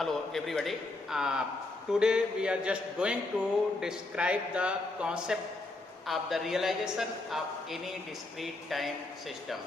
Hello everybody. Today we are just going to describe the concept of the realization of any discrete time system.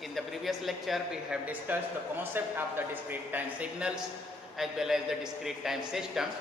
In the previous lecture we have discussed the concept of the discrete time signals as well as the discrete time systems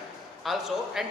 also, and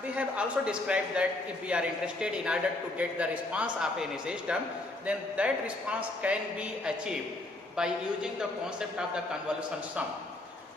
we have also described that if we are interested in order to get the response of any system, then that response can be achieved by using the concept of the convolution sum.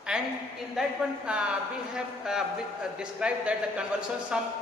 And in that one we have described that the convolution sum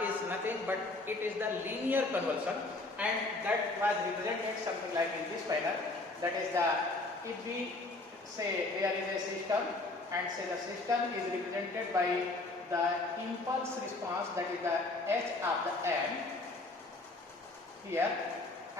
is nothing but it is the linear convolution, and that was represented something like in this manner. That is the, if we say there is a system and say the system is represented by the impulse response, that is the h of the m here,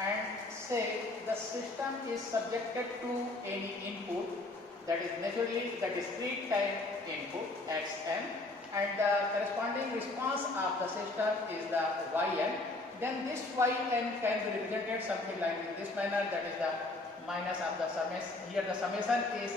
and say the system is subjected to any input, that is naturally the discrete time input xn, and the corresponding response of the system is the yn, then this yn can be represented something like in this manner, that is the minus of the summation. Here the summation is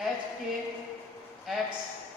hk x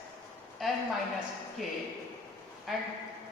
n minus k, and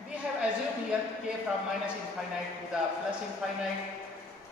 we have assumed here k from minus infinite to the plus infinite.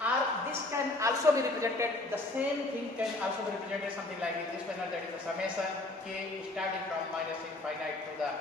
Or this can also be represented, the same thing can also be represented something like in this manner, that is the summation k starting from minus infinite to the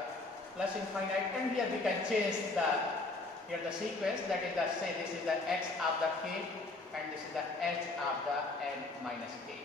plus infinite, and here we can change the sequence, that is the, say this is the x of the k and this is the h of the n minus k.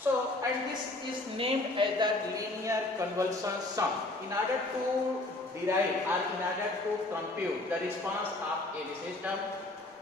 So, and this is named as the linear convolution sum. In order to derive or in order to compute the response of any system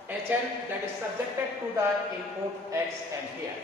Hn that is subjected to the input xn here.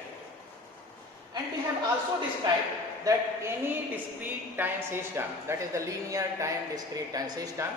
And we have also described that any discrete time system, that is the linear time discrete time system,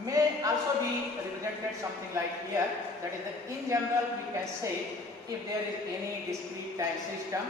may also be represented something like here, that is that in general we can say if there is any discrete time system,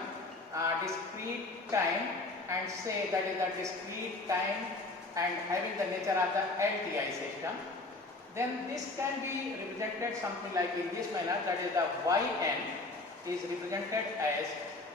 discrete time, and say that is the discrete time and having the nature of the LTI system, then this can be represented something like in this manner, that is the yn is represented as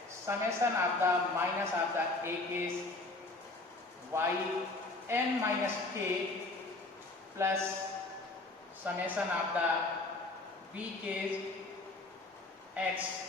summation of the minus of the ak's yn minus k plus summation of the bk's x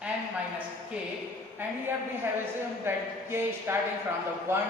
n minus k, and here we have assumed that k starting from the 1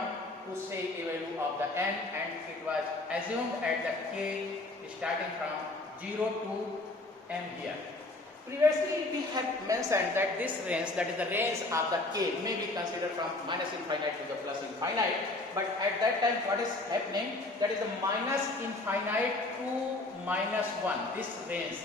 to say a value of the n, and it was assumed at the k starting from 0 to m here. Previously we had mentioned that this range, that is the range of the k, may be considered from minus infinite to the plus infinite, but at that time what is happening, that is the minus infinite to minus 1, this range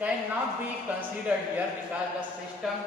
cannot be considered here because the system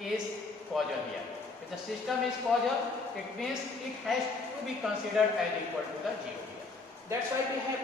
is causal here. If the system is causal, it means it has to be considered as equal to the 0 here. That's why we have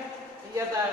here the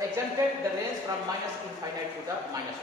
exempted the range from minus infinite to the minus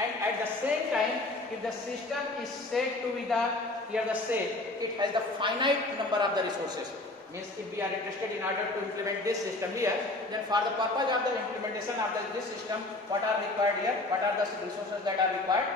1. And at the same time, if the system is said to be the, here the say, it has the finite number of the resources. Means if we are interested in order to implement this system here, then for the purpose of the implementation of this system, what are required here, what are the resources that are required,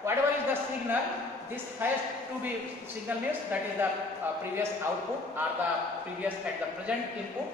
whatever is the signal, this has to be, signal means that is the previous output or the previous at the present input,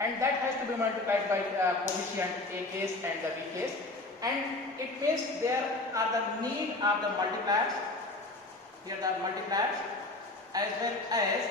and that has to be multiplied by coefficient a case and the b case, and it means there are the need of the multipliers, here the multipliers, as well as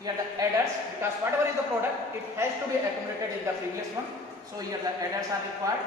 here the adders, because whatever is the product, it has to be accumulated in the previous one, so here the adders are required.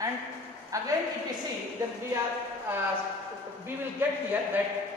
And again if we see, then we will get here that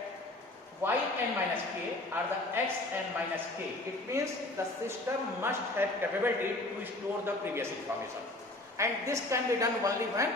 yn minus k or the xn minus k. It means the system must have capability to store the previous information, and this can be done only when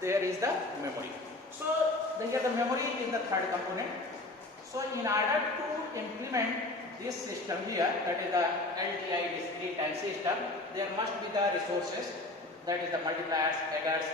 there is the memory. So here the memory is the third component. So in order to implement this system here, that is the LTI discrete time system, there must be the resources, that is the multipliers, adders,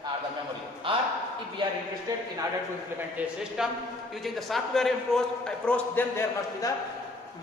or the memory. Or if we are interested in order to implement a system using the software approach, then there must be the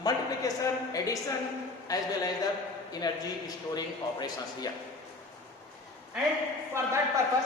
multiplication, addition, as well as the energy storing operations here. And for that purpose,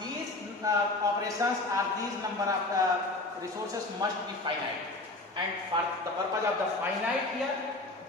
these operations or these number of resources must be finite, and for the purpose of the finite here,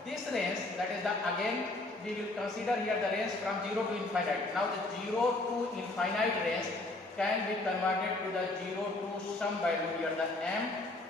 this range, that is the, again we will consider here the range from 0 to infinite. Now the 0 to infinite range can be converted to the 0 to some value here, the m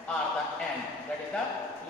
or the n, that is the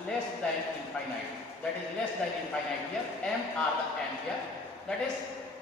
less than infinite, that is less than infinite here, m or the n here, that is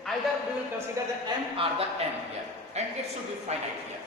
either we will consider the m or the n here, and it should be finite here.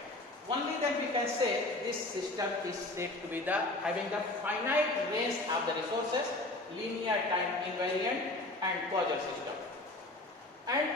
Only then we can say this system is said to be the having the finite range of the resources, linear time invariant and causal system. And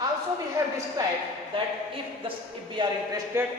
also we have described that if we are interested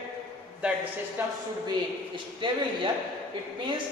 that the system should be stable here, it means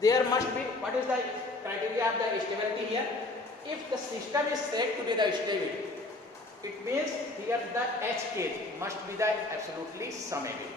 there must be, what is the criteria of the stability here? If the system is said to be the stable, it means here the h case must be the absolutely summable.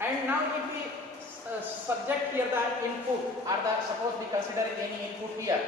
And now if we subject here the input, or the suppose we consider any input here,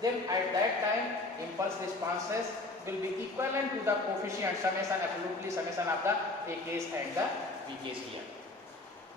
then at that time impulse responses will be equivalent to the coefficient summation, absolutely summation of the a case and the b case here.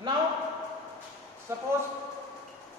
Now suppose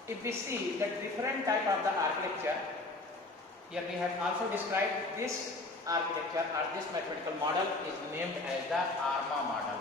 if we see the different type of the architecture, here we have also described this architecture or this mathematical model is named as the ARMA model.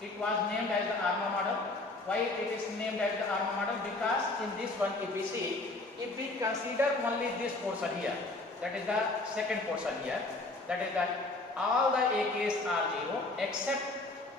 It was named as the ARMA model. Why it is named as the ARMA model? Because in this one, if we see, if we consider only this portion here, that is the second portion here, that is that all the AKs are 0 except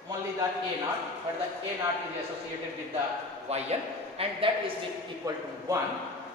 only the A0, but the A0 is associated with the YN, and that is equal to 1.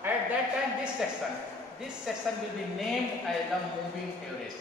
At that time this section will be named as the moving average.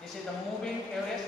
This is the moving average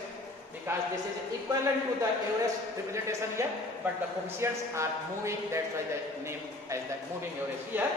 because this is equivalent to the average representation here, but the coefficients are moving, that's why they name as the moving average here.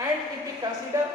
And if we consider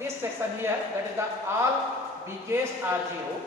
this section here, that is the all BKs are 0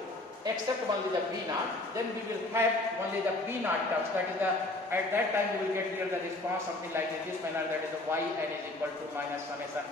except only the B0, then we will have only the B0 terms, that is the, at that time we will get here the response something like in this manner, that is the YN is equal to minus summation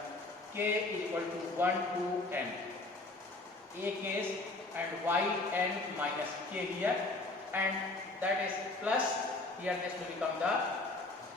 K is equal to 1 to n, A case and Yn minus K here, and that is plus, here this will become the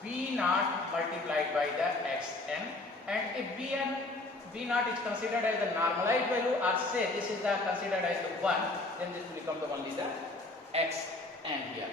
B0 multiplied by the Xn, and if B0 is considered as the normalized value, or say this is the considered as the 1, then this will become the only the Xn here.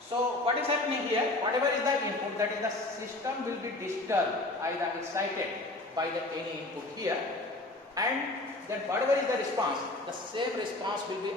So what is happening here, whatever is the input, that is the system will be disturbed, either excited by the any input here, and then whatever is the response, the same response will be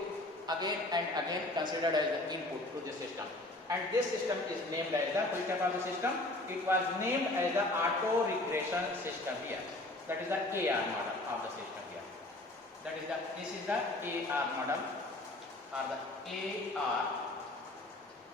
again and again considered as the input to the system. And this system is named as the, which type of the system? It was named as the auto regression system here. That is the AR model of the system here. That is the, this is the AR model or the AR.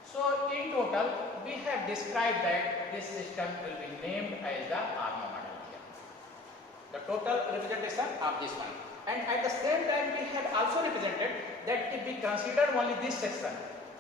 So in total we have described that this system will be named as the ARMA model here. The total representation of this one. And at the same time we have also represented that if we consider only this section,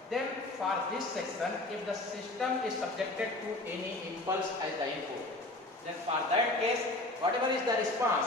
then for this section, if the system is subjected to any impulse as the input, then for that case, whatever is the response,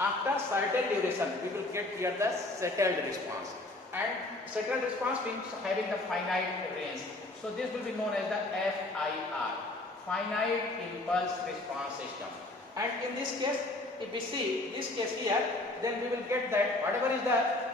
after certain duration, we will get here the settled response. And settled response means having the finite range. So this will be known as the FIR, finite impulse response system. And in this case, if we see this case here, then we will get that whatever is the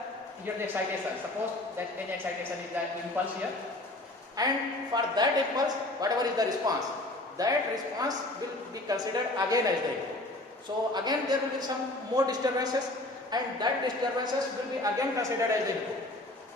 here the excitation, suppose that any excitation is the impulse here, and for that impulse whatever is the response, that response will be considered again as the input. So again there will be some more disturbances, and that disturbances will be again considered as the input.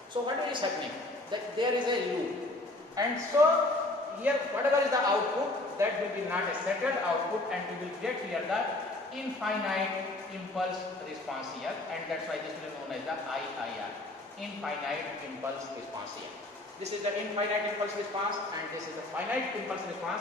So what is happening, that there is a loop, and so here whatever is the output, that will be not a settled output, and we will get here the infinite impulse response here, and that's why this will be known as the IIR, infinite impulse response here. This is the infinite impulse response, and this is the finite impulse response.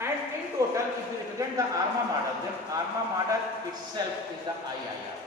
And in total, if we represent the ARMA model, then ARMA model itself is the IIR,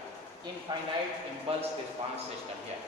infinite impulse response system here.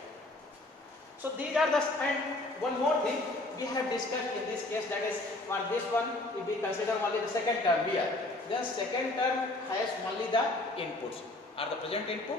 So these are the, and one more thing we have discussed in this case, that is for this one, if we consider only the second term here, then second term has only the inputs, or the present input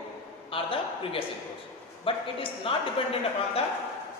or the previous inputs, but it is not dependent upon the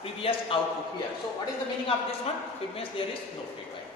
previous output here. So what is the meaning of this one? It means there is no feedback.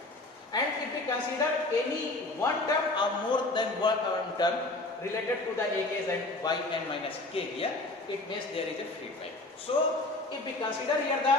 And if we consider any one term or more than one term related to the Ak's and Yn minus k here, it means there is a feedback. So if we consider here the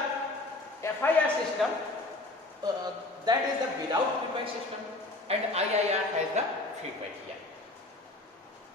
FIR system, that is the without feedback system, and IIR has the feedback here.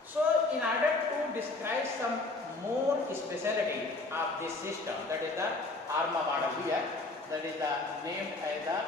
So in order to describe some more speciality of this system, that is the ARMA model here, that is the named as the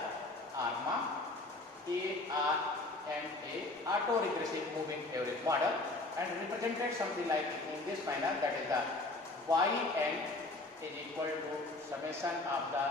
ARMA, ARMA, auto regressive moving average model, and represented something like in this manner, that is the Yn is equal to summation of the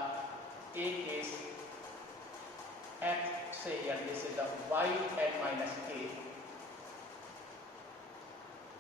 Ak's x, say here this is the Yn minus k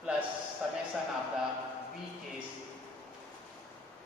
plus summation of the Bk's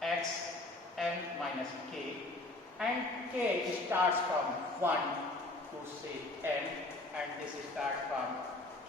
x n minus k, and k starts from 1 to say n, and this starts from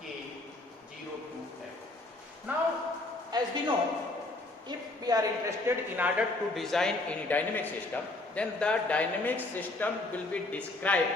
k 0 to n. Now as we know, if we are interested in order to design any dynamic system, then the dynamic system will be described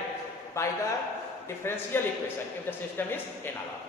by the differential equation if the system is analog.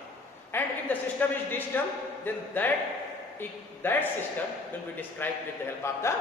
And if the system is digital, then that system will be described with the help of the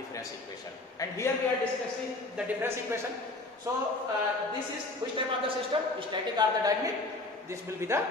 difference equation. And here we are discussing the difference equation. So this is which type of the system? Static or the dynamic? This will be the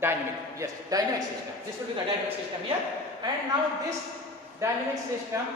dynamic. Yes, dynamic system. This will be the dynamic system here. And now this dynamic system,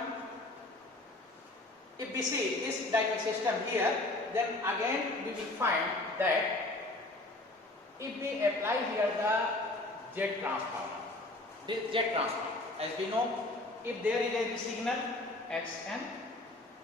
if we see this dynamic system here, then again we will find that if we apply here the Z transform, this Z transform, as we know, if there is a signal Xn,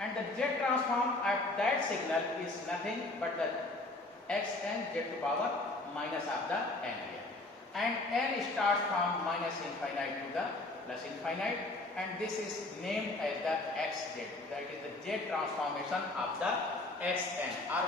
and the Z transform of that signal is nothing but the Xn Z to power minus of the n here, and n starts from minus infinite to the plus infinite, and this is named as the Xz, that is the Z transformation of the Xn, or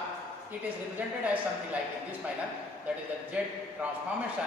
it is represented as something like in this manner, that is the Z transformation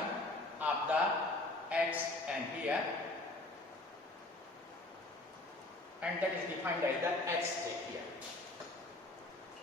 of the Xn here, and that is defined as the Xz here.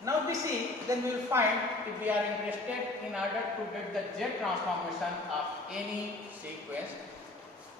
Now we see, then we will find, if we are interested in order to get the Z transformation of any sequence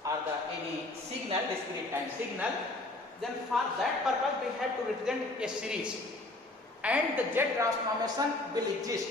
or any signal, discrete time signal, then for that purpose we have to represent a series, and the Z transformation will exist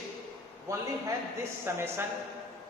only when this summation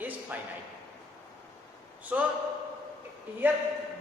is finite. So here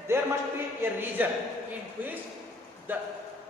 there must be a region in which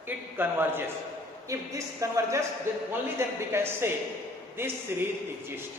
it converges. If this converges, then only then we can say this series exists.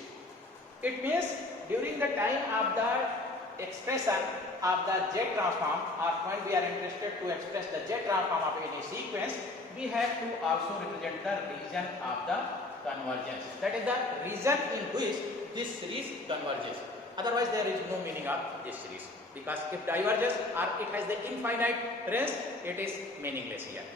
It means during the time of the expression of the Z transform, or when we are interested to express the Z transform of any sequence, we have to also represent the region of the convergence. That is the region in which this series converges. Otherwise there is no meaning of this series, because if diverges or it has the infinite range, it is meaningless here.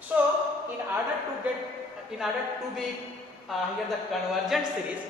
So in order to be here the convergent series,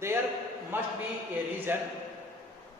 there must be a region,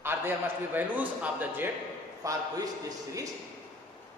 or there must be values of the Z for which this series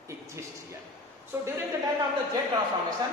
exists here. So during the time of the Z transformation,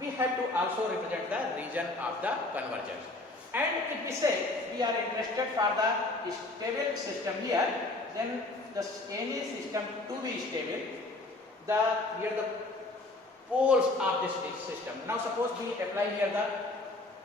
we have to also represent the region of the convergence. And if we say we are interested for the stable system here, then any system to be stable, here the poles of this system. Now suppose we apply here the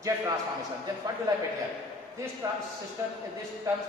Z transformation, then what will happen here? This terms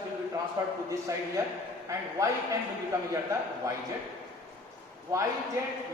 will be transferred to this side here, and Yn will become here the Yz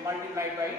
multiplied by,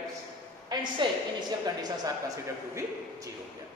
and say initial conditions are considered to be 0 here.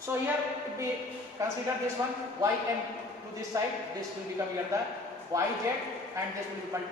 So here if we consider this one, Yn to this side, this will become here the Yz, and this will become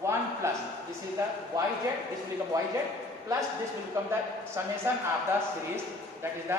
1 plus, this is the Yz, this will become Yz, plus this will become the summation of the series, that is the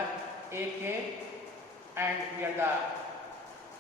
Ak, and here the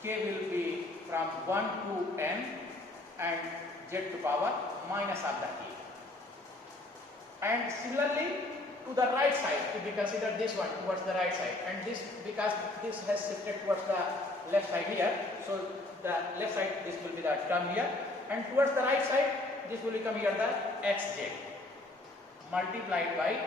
k will be from 1 to n, and Z to power minus of the k. And similarly to the right side, if we consider this one towards the right side, and this, because this has shifted towards the left side here, so the left side, this will be the term here, and towards the right side, this will become here the Xz. multiplied by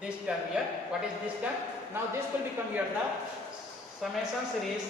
this term here. What is this term? Now this will become here the summation series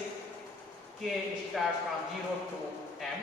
k starts from 0 to m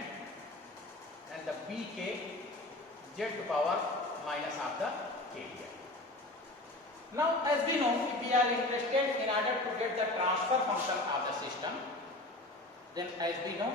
and the bk z to power minus of the k here. Now as we know, if we are interested in order to get the transfer function of the system, then as we know,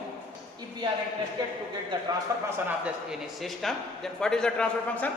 if we are interested to get the transfer function of this any system, then what is the transfer function?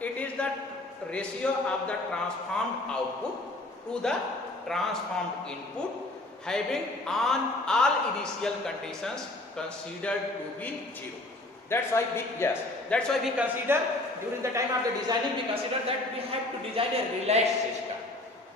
It is the ratio of the transformed output to the transformed input having on all initial conditions considered to be 0. That's why we consider during the time of the designing, we consider that we have to design a relaxed system.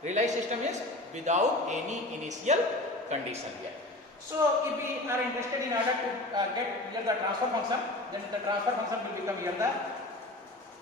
Relaxed system is without any initial condition here. So if we are interested in order to get here the transfer function, then the transfer function will become here the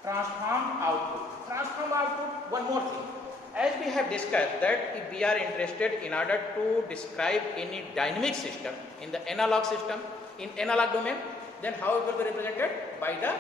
transformed output. Transformed output, one more thing. As we have discussed that if we are interested in order to describe any dynamic system in the analog system, in analog domain, then how it will be represented? By the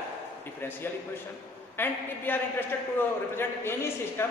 differential equation. And if we are interested to represent any system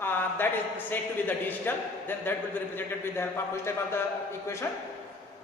that is said to be the digital, then that will be represented with the help of which type of the equation?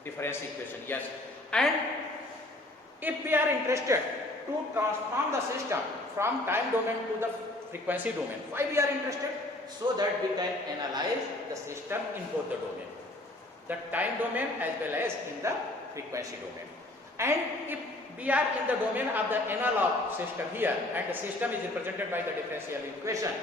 Differential equation, yes. And if we are interested to transform the system from time domain to the frequency domain, why we are interested? So that we can analyze the system in both the domain, the time domain as well as in the frequency domain. And if we are in the domain of the analog system here and the system is represented by the differential equation,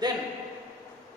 then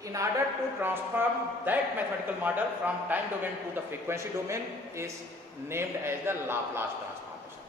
in order to transform that mathematical model from time domain to the frequency domain is named as the Laplace transformation.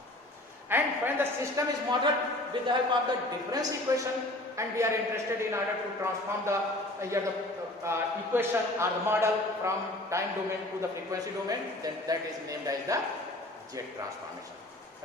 And when the system is modeled with the help of the difference equation and we are interested in order to transform the equation or the model from time domain to the frequency domain, then that is named as the Z transformation,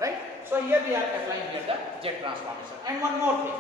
right? So here we are applying here the Z transformation. And one more thing,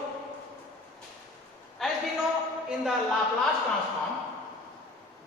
as we know, in the Laplace transform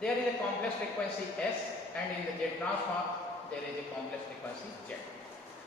there is a complex frequency S, and in the Z transform there is a complex frequency Z.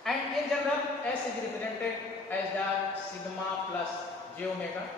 And in general, S is represented as the sigma plus j omega,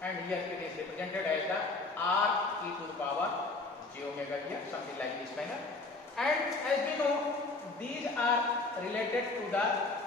and here it is represented as the r e to the power j omega here, something like this manner. And as we know, these are related to the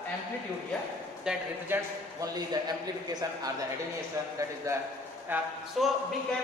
amplitude here, that represents only the amplification or the attenuation, that is the so we can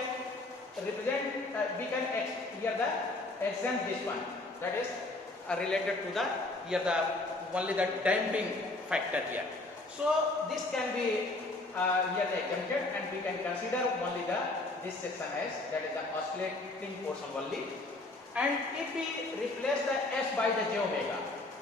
represent here the exempt this one, that is related to the here the only the damping factor here. So this can be here the exempted, and we can consider only this section as that is the oscillating portion only. And if we replace the S by the j omega,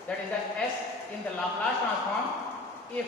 that is the S in the Laplace transform, if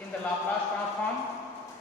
in the Laplace transform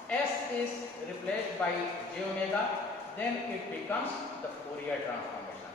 S is replaced by j omega, then it becomes the Fourier transformation,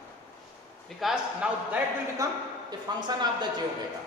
because now that will become a function of the j omega.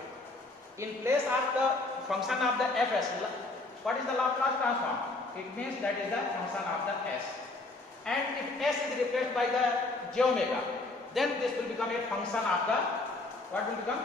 In place of the function of the Fs, what is the Laplace transform? It means that is the function of the S. And if S is replaced by the j omega, then this will become a function of the, what will become?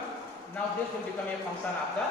Now this will become a function of the,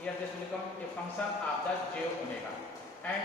here this will become a function of the j omega. And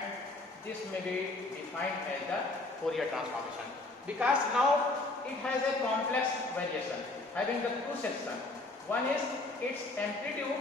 this may be defined as the Fourier transformation, because now it has a complex variation having the two sections. One is its amplitude,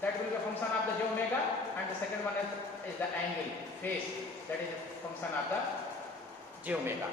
that will be a function of the j omega, and the second one is the angle, phase, that is a function of the j omega.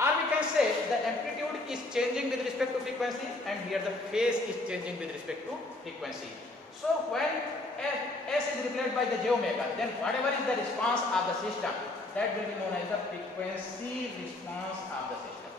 Or we can say the amplitude is changing with respect to frequency, and here the phase is changing with respect to frequency. So when S is replaced by the j omega, then whatever is the response of the system, that will be known as the frequency response of the system.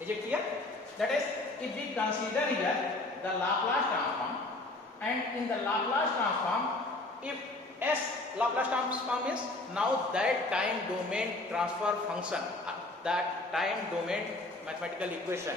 Is it clear? That is, if we consider here the Laplace transform, and in the Laplace transform, if S Laplace transform is now that time domain transfer function, that time domain mathematical equation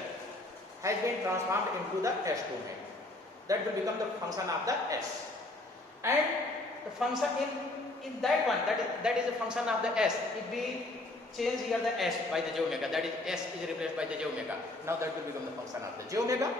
has been transformed into the S domain. That will become the function of the S. And the function in that one, that is a function of the S. If we change here the S by the j omega, that is S is replaced by the j omega, now that will become the function of the j omega.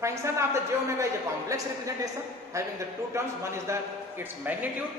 Function of the j omega is a complex representation having the two terms. One is its magnitude,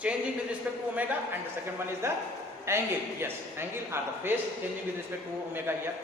changing with respect to omega, and the second one is the angle. Yes, angle or the phase changing with respect to omega here.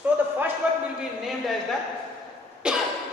So the first one will be named as the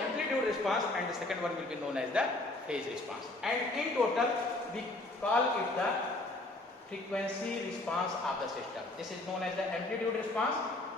amplitude response, and the second one will be known as the phase response. And in total, we call it the frequency response of the system. This is known as the amplitude response.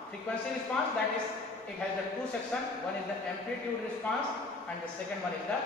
Frequency response, that is, it has the two sections. One is the amplitude response, and the second one is the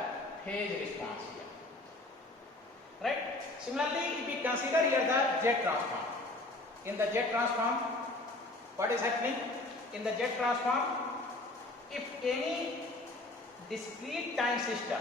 phase response here. Right? Similarly, if we consider here the jet transform. In the jet transform, what is happening? In the jet transform, if any discrete time system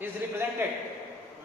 is represented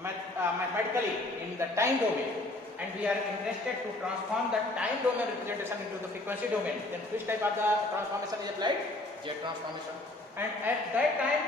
mathematically in the time domain, and we are interested to transform the time domain representation into the frequency domain, then which type of the transformation is applied? Jet transformation. And at that time,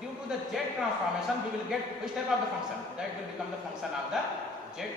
due to the jet transformation, we will get which type of the function? That will become the function of the jet.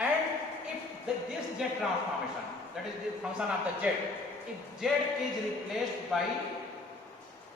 And if this jet transformation, that is the function of the jet, if jet is replaced by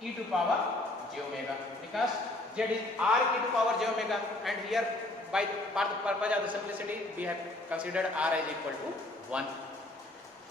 e to power j omega, because z is r e to power j omega, and here for the purpose of the simplicity, we have considered r as equal to 1.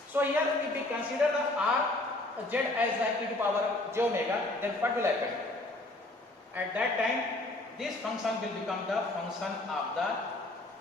So here if we consider the z as the e to power j omega, then what will happen? At that time, this function will become the function of the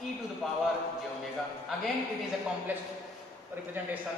e to the power j omega. Again, it is a complex representation,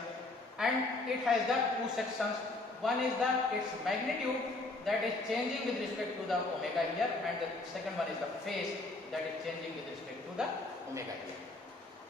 and it has the two sections. One is its magnitude, that is changing with respect to the omega here, and the second one is the phase, that is changing with respect to the omega here.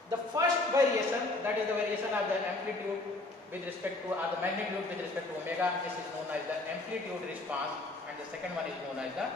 The first variation, that is the variation of the amplitude with respect to, or the magnitude with respect to omega, this is known as the amplitude response, and the second one is known as the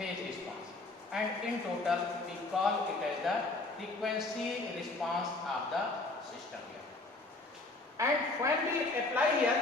phase response. And in total, we call it as the frequency response of the system here. And when we apply here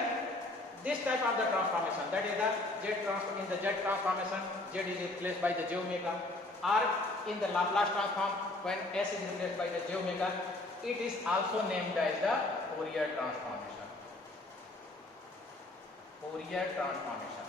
this type of the transformation, that is the in the jet transformation, z is replaced by the j omega, or in the Laplace transform, when s is replaced by the j omega, it is also named as the Fourier transformation. Fourier transformation.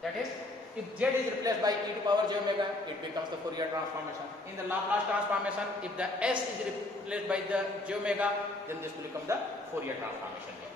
That is, if z is replaced by e to power j omega, it becomes the Fourier transformation. In the Laplace transformation, if the s is replaced by the j omega, then this will become the Fourier transformation here.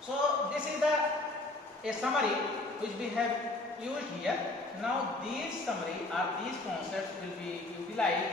So this is a summary which we have used here. Now these summary or these concepts will be utilized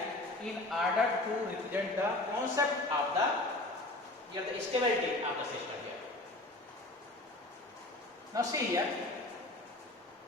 in order to represent the concept of the stability of the system here. Now see here,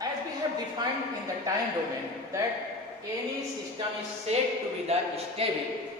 as we have defined in the time domain that any system is said to be the stable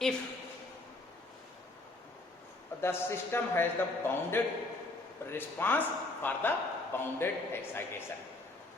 if the system has the bounded response for the bounded excitation,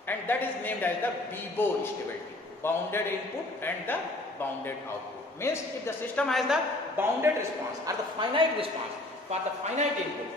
and that is named as the BIBO stability, bounded input and the bounded output. Means if the system has the bounded response or the finite response for the finite input,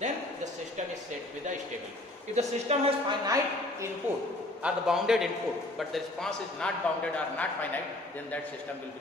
then the system is said to be the stable. If the system has finite input or the bounded input, but the response is not bounded or not finite, then that system will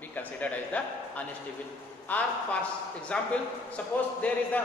be considered as the unstable. Or for example, suppose there is the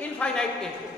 infinite input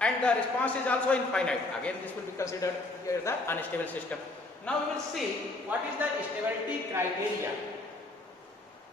and the response is also infinite, again this will be considered here the unstable system. Now we will see what is the stability criteria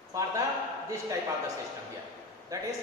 for this type of the system here. That is,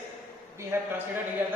we have considered here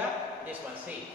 this one. See,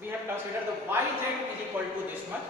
we have considered the yz is equal to this much,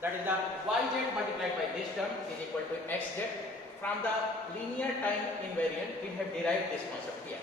that is the yz multiplied by this term is equal to xz. From the linear time invariant, we have derived this concept here.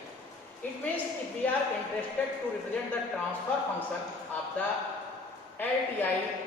It means if we are interested to represent the transfer function of the LTI,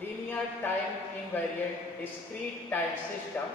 linear time invariant discrete time system,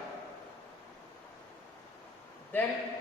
then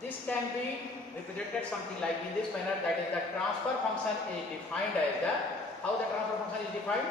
this can be represented something like in this manner, that is the transfer function is defined as the, how the transfer function is defined?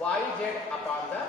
Yz upon the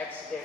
xz,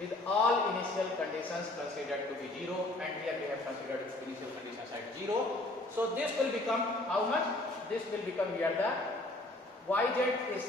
with all initial conditions considered to be 0, and here we have considered initial conditions at 0. So this will become how much? This will become here the yz is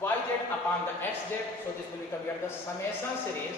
yz upon the xz, so this will become here the summation series,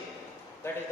that is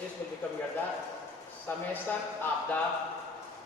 this will become here the summation of the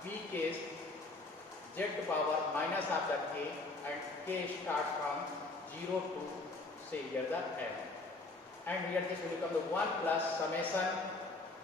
vk's z power minus of the k, and k starts from 0 to say here the m, and here this will become the 1 plus summation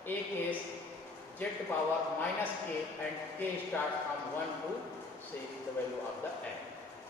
a case z power minus k, and k starts from 1 to say the value of the n.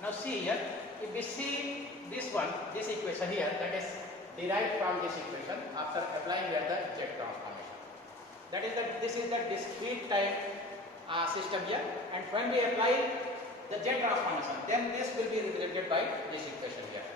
Now see here, if we see this one, this equation here, that is derived from this equation after applying here the z transformation. That is that this is the discrete time system here, and when we apply the z transformation, then this will be represented by this equation here.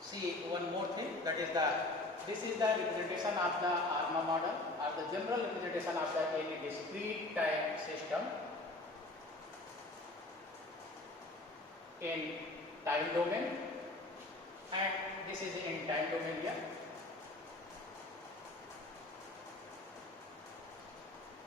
See one more thing, that is this is the representation of the ARMA model, or the general representation of the any discrete time system in time domain, and this is in time domain here.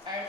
And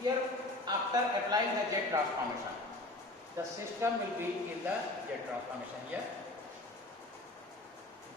here after applying the z transformation, the system will be in the z transformation here,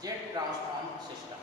z transform system,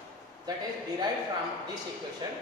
that is derived from this equation,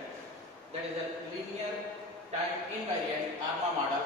that is the linear time invariant ARMA model.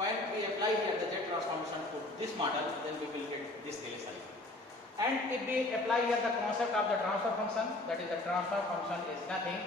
When we apply here the z transformation to this model, then we will get this relation. And if we apply here the concept of the transfer function, that is the transfer function is nothing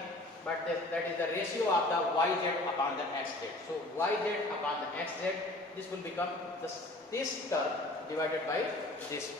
but that is the ratio of the yz upon the xz. So yz upon the xz, this will become this term divided by this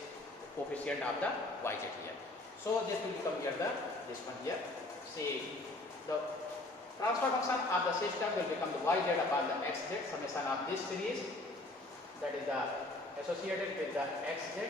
coefficient of the yz here. So this will become here this one here. See, the transfer function of the system will become the yz upon the xz summation of this series, that is the associated with the xz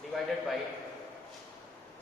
divided by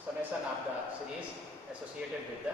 summation of the series associated with the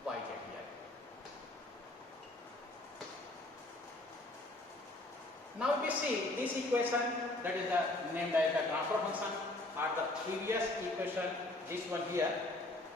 yz here. Now we see this equation, that is the named as the transfer function, or the previous equation, this one here.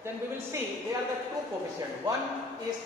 Then we will see there are the two coefficients. One is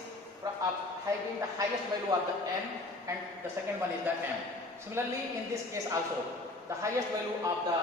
having the highest value of the n, and the second one is the m. Similarly, in this case also, the highest value of the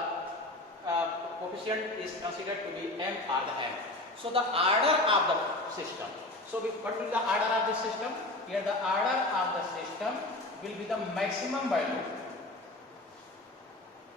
coefficient is considered to be m or the m. So the order of the system. So what will be the order of the system? Here the order of the system will be the maximum value,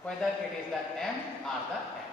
whether it is the m or the n.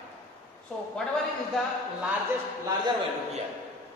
So whatever is the larger value here,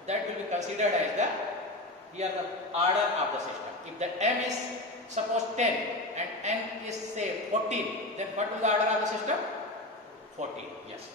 that will be considered as the here the order of the system. If the m is suppose 10 and n is say 14, then what will the order of the system? 14. Yes.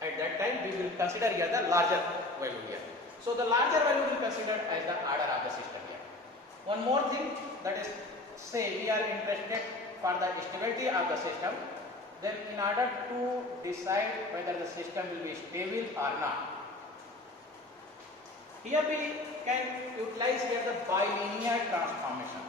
At that time we will consider here the larger value here. So the larger value will be considered as the order of the system here. One more thing, that is, say we are interested for the stability of the system, then in order to decide whether the system will be stable or not, here we can utilize here the bilinear transformation.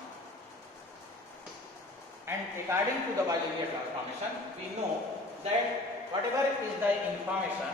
And according to the bilinear transformation, we know that whatever is the information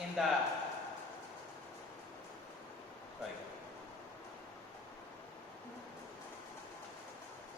in the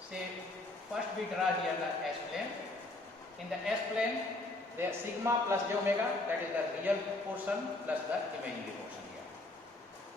say first we draw here the S plane. In the S plane, there sigma plus j omega, that is the real portion plus the imaginary portion here.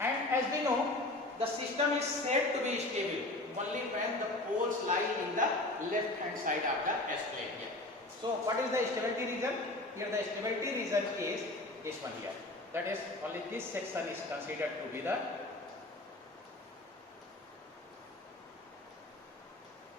And as we know, the system is said to be stable only when the poles lie in the left hand side of the S plane here. So what is the stability region? Here the stability region is this one here. That is, only this section is considered to be the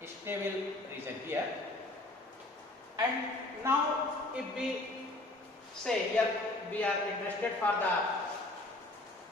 stable region here. And now if we say here we are interested for the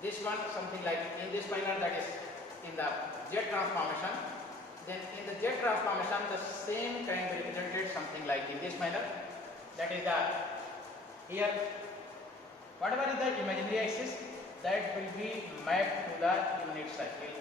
this one something like in this manner, that is in the Z transformation, then in the Z transformation the same can be represented something like in this manner, that is the here whatever is the imaginary axis, that will be mapped to the unit circle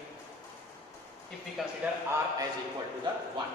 if we consider r as equal to the 1,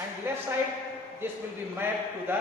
and left side this will be mapped to the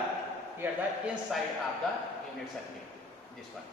here the inside of the unit circle, this one.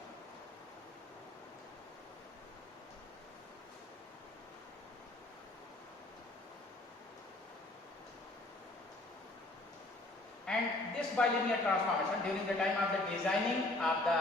And this bilinear transformation, during the time of the designing of the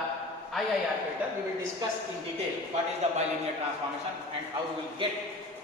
IIR filter, we will discuss in detail what is the bilinear transformation and how we will get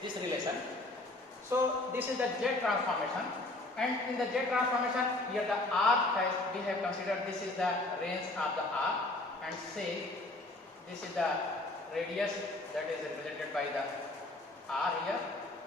this relation. So this is the Z transformation, and in the Z transformation here the R has, we have considered this is the range of the R, and say this is the radius that is represented by the R here,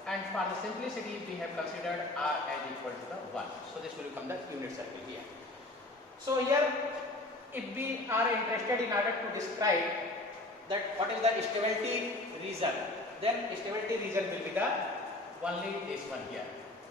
and for the simplicity we have considered R as equal to the 1. So this will become the unit circle here. So here if we are interested in order to describe that what is the stability region, then stability region will be the only this one here,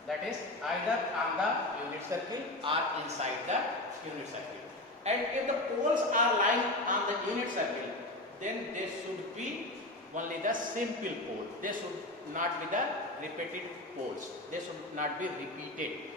that is either on the unit circle or inside the unit circle. And if the poles are lying on the unit circle, then they should be only the simple pole. They should not be the repeated poles. They should not be repeated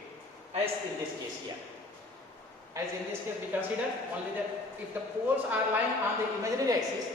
as in this case here. As in this case we consider only that if the poles are lying on the imaginary axis,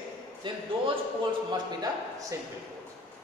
then those poles must be the simple poles.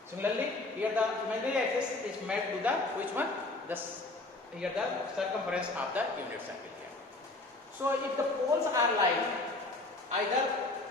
Similarly, here the imaginary axis is made to the which one? Here the circumference of the unit circle here. So if the poles are lying either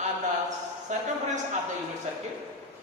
on the circumference of the unit circle,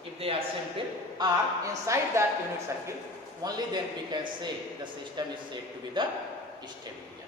if they are simple, or inside the unit circle, only then we can say the system is said to be the stable here.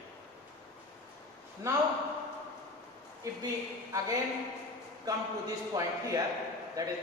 Now, if we again come to this point here, that is,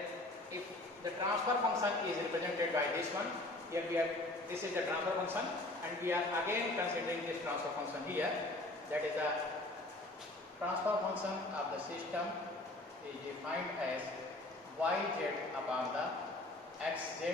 if the transfer function is represented by this one, here we have, this is the transfer function, and we are again considering this transfer function here, that is the transfer function of the system is defined as yz upon the xz,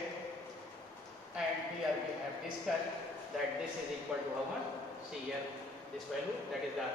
and here we have discussed that this is equal to how much? See here, this value, that is the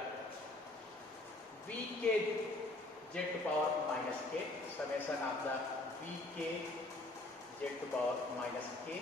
vk z to power minus k, summation of the vk z to power minus k,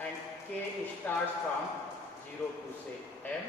and k starts from 0 to say m,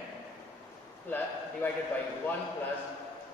plus divided by 1 plus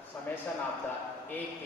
summation of the ak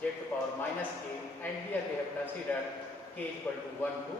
z to power minus k, and here we have considered k equal to 1 to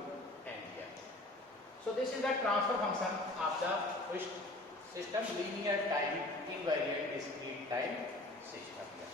n here. So this is the transfer function of the system linear time invariant discrete time system here.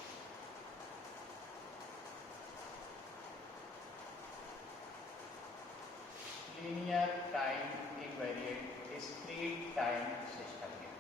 Linear time invariant discrete time system here.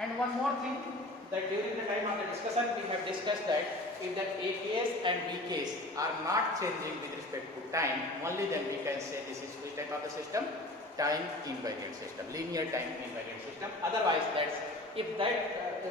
And one more thing, that during the time of the discussion we have discussed that if the AKs and BKs are not changing with respect to time, only then we can say this is which type of the system? Time invariant system, linear time invariant system. Otherwise, that's if that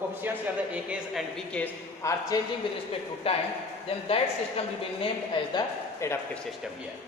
coefficients of the AKs and BKs are changing with respect to time, then that system will be named as the adaptive system here.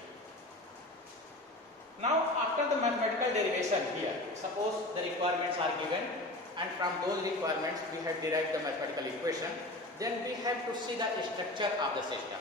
Now, after the mathematical derivation here, suppose the requirements are given, and from those requirements we have derived the mathematical equation, then we have to see the structure of the system.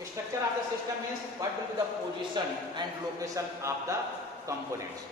The structure of the system means what will be the position and location of the components.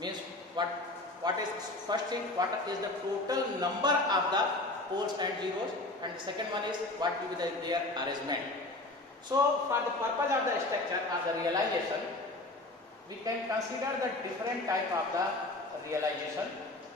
Means what is first thing, what is the total number of the poles and zeros, and the second one is what will be their arrangement. So for the purpose of the structure of the realization, we can consider the different type of the realization,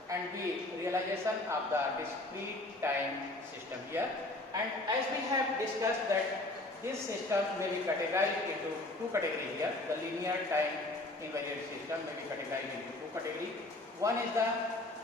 and the realization of the discrete time system here. And as we have discussed that this system may be categorized into two categories here. The linear time invariant system may be categorized into two categories. One is the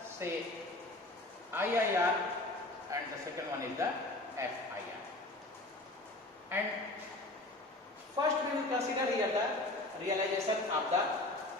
say IIR, and the second one is the FIR. And first we will consider here the realization of the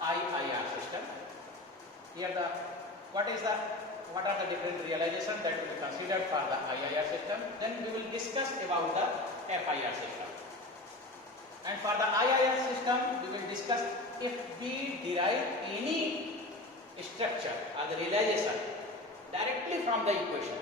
IIR system. Here what are the different realizations that will be considered for the IIR system. Then we will discuss about the FIR system. And for the IIR system, we will discuss if we derive any structure or the realization directly from the equation,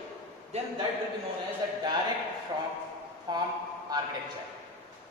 then that will be known as the direct form architecture.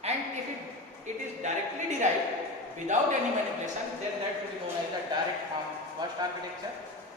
And if it is directly derived without any manipulation, then that will be known as the direct form first architecture.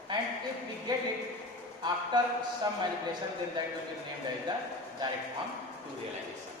And if we get it after some manipulation, then that will be named as the direct form to realization.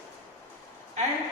And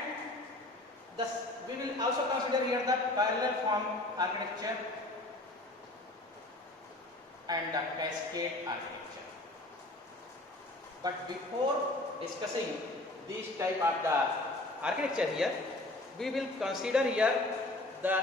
we will also consider here the parallel form architecture and the cascade architecture. But before discussing this type of the architecture here, we will consider here the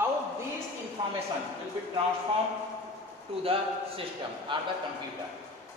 how these information will be transformed to the system or the computer.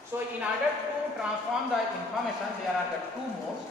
So in order to transform the information, there are the two modes,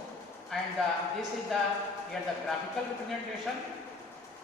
and this is the here the graphical representation,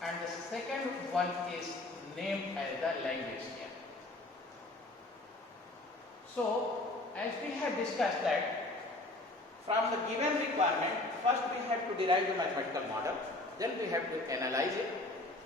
and the second one is named as the language here. So as we have discussed that from the given requirement, first we have to derive the mathematical model, then we have to analyze it,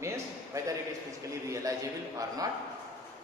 means whether it is physically realizable or not,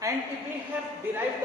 and if we have derived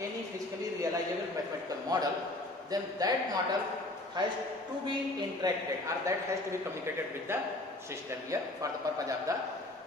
any physically realizable mathematical model, then that model has to be interacted or that has to be communicated with the system here for the purpose of the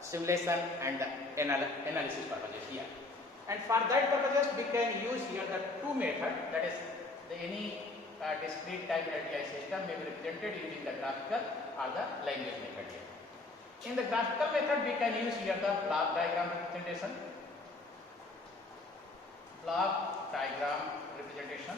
simulation and the analysis purposes here. And for that purposes we can use here the two methods, that is any discrete time LTI system may be represented using the graphical or the language method here. In the graphical method we can use here the block diagram representation. Block diagram representation.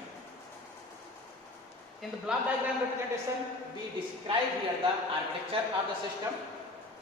In the block diagram representation, we describe here the architecture of the system,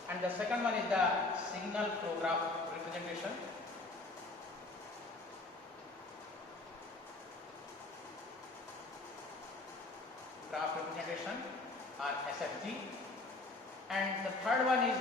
and the second one is the signal flow graph representation. Graph representation or SFG, and the third one is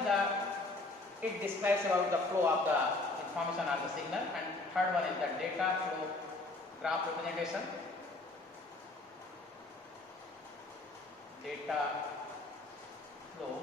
it describes about the flow of the information or the signal, and third one is the data flow graph representation. Data flow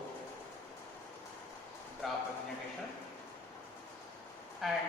graph representation, and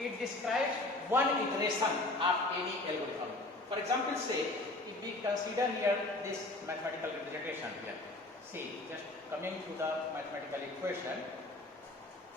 it describes one iteration of any algorithm. For example, say if we consider here this mathematical representation here, see, just coming to the mathematical equation,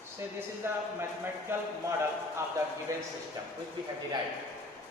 say this is the mathematical model of the given system which we have derived.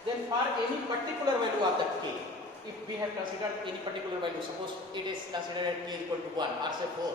Then for any particular value of the k, if we have considered any particular value, suppose it is considered at k equal to 1 or say 4,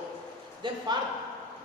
then for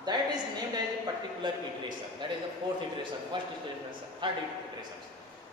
that is named as a particular iteration, that is the fourth iteration, first iteration, third iteration.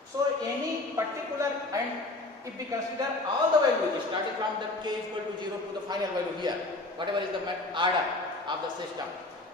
So any particular, and if we consider all the values starting from the k equal to 0 to the final value here, whatever is the order of the system,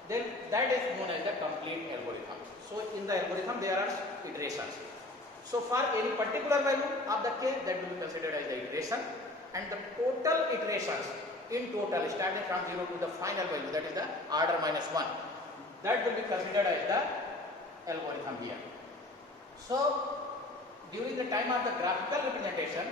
then that is known as the complete algorithm. So in the algorithm there are iterations. So for any particular value of the k, that will be considered as the iteration, and the total iterations in total starting from 0 to the final value, that is the order minus 1, that will be considered as the algorithm here. So during the time of the graphical representation,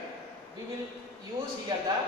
we will use here the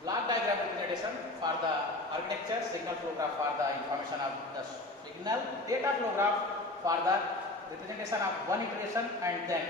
block diagram representation for the architecture, signal flow graph for the information of the signal, data flow graph for the representation of one iteration, and then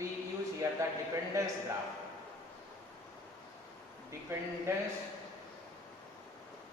we use here the dependence graph. Dependence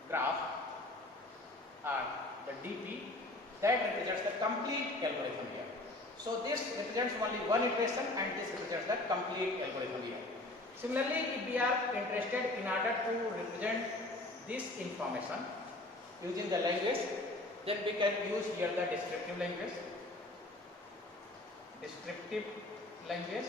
graph or the DP, that represents the complete algorithm here. So this represents only one iteration and this represents the complete algorithm here. Similarly, if we are interested in order to represent this information using the language, then we can use here the descriptive language. Descriptive language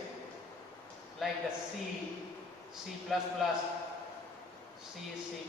like the C, C++, C, C++,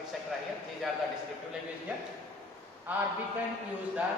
etc. here. These are the descriptive language here. Or we can use the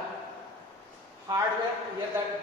hardware here, that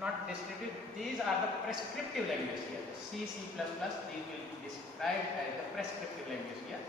not descriptive, these are the prescriptive language here. C, C++, these will be described as the prescriptive language here.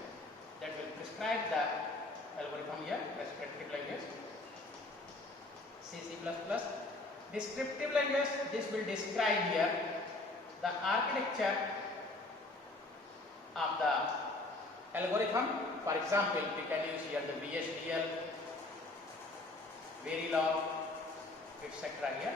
That will prescribe the algorithm here, prescriptive language. C, C++. Descriptive language, this will describe here the architecture of the algorithm. For example, we can use here the VHDL, Verilog, etc. here.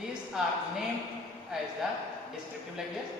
These are named as the descriptive language,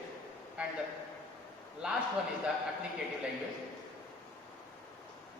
and the last one is the applicative language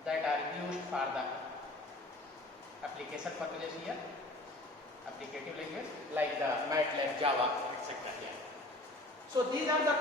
that are used for the application purposes here. Applicative language like the MATLAB, Java, etc. here. So these are the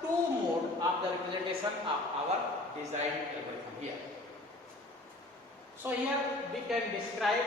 two modes of the representation of our design algorithm here. So here we can describe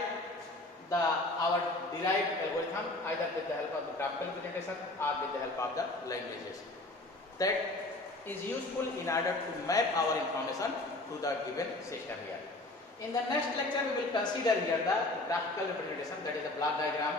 our derived algorithm either with the help of the graphical representation or with the help of the languages. That is useful in order to map our information to the given system here. In the next lecture, we will consider here the graphical representation, that is the block diagram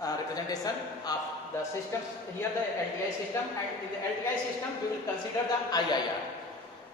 representation of the systems. Here the LTI system, and in the LTI system we will consider the IIR,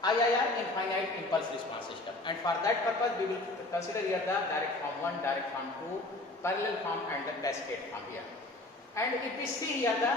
infinite impulse response system, and for that purpose we will consider here the direct form 1, direct form 2, parallel form and the cascade form here. And if we see here the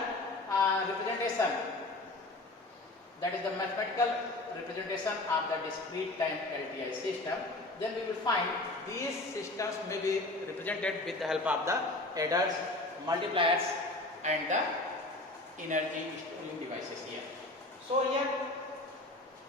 representation, that is the mathematical representation of the discrete time LTI system, then we will find these systems may be represented with the help of the adders, multipliers and the energy storing devices here. So here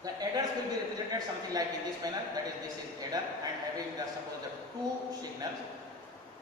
the adders will be represented something like in this manner, that is this is adder and having the suppose the two signals,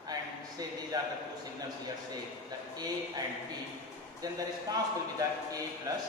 and say these are the two signals here, say the A and B, then the response will be the A plus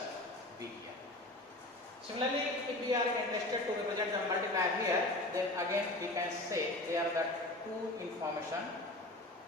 B here. Similarly, if we are interested to represent the multiplier here, then again we can say they are the two information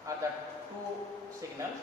or the two signals.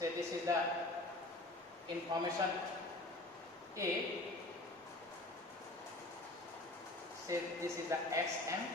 Say this is the information A, say this is the xm,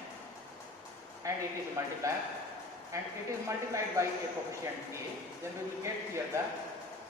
and it is multiplier, and it is multiplied by a coefficient A, then we will get here the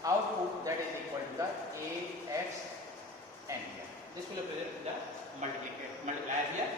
output that is equal to the AXN here. This will represent the multiplier here.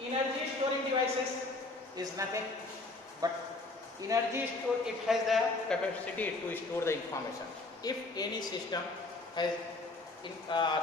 Energy storing devices is nothing but energy store, it has the capacity to store the information. If any system has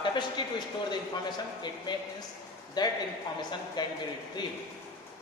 capacity to store the information, it means that information can be retrieved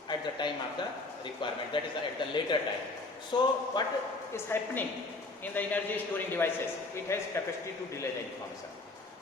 at the time of the requirement, that is at the later time. So what is happening in the energy storing devices, it has capacity to delay the information.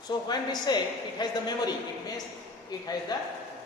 So when we say it has the memory, it means it has the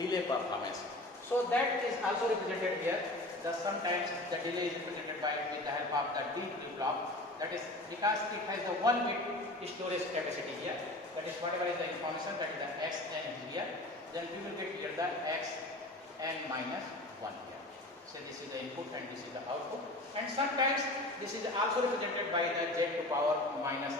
delay performance. So that is also represented here. Sometimes the delay is represented by with the help of the D flip-flop, that is because it has the 1 bit storage capacity here, that is whatever is the information, that is the xn here, then we will get here the xn minus 1 here. So this is the input and this is the output, and sometimes this is also represented by the z to power minus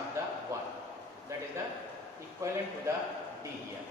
of the 1, that is the equivalent to the D here.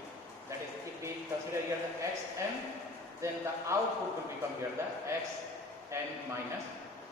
That is, if we consider here the xn, then the output will become here the xn minus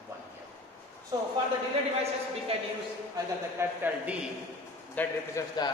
1 here. So for the delay devices we can use either the capital D, that represents the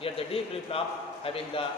here the D flip flop having the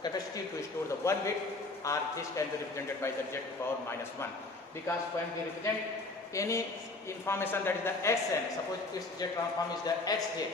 capacity to store the 1 bit, or this can be represented by the z to power minus 1, because when we represent any information that is the xn, suppose this z transform is the xj,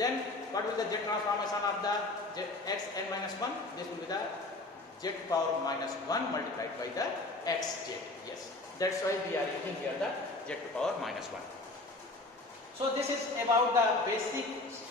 then what will the z transformation of the xn minus 1? This will be the z power minus 1 multiplied by the xj. Yes, that's why we are using here the z to power minus 1. So this is about the basics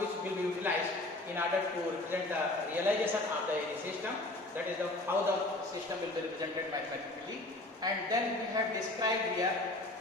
which will be utilized in order to represent the realization of the system, that is how the system will be represented mathematically. And then we have described here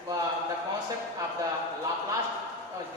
the concept of the Laplace,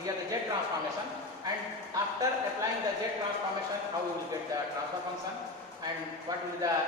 here the Z transformation, and after applying the Z transformation, how we will get the transfer function, and what will be the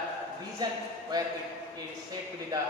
reason where it is said to be the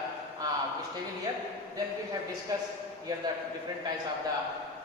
stable here. Then we have discussed here the different types of the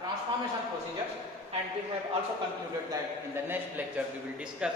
transformation procedures, and we have also concluded that in the next lecture we will discuss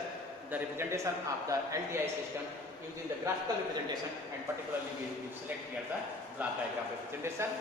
the representation of the LTI system using the graphical representation, and particularly we will select here the block diagram representation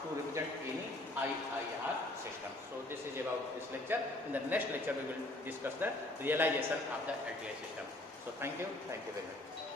to represent any IIR system. So this is about this lecture. In the next lecture we will discuss the realization of the LTI system. So thank you very much.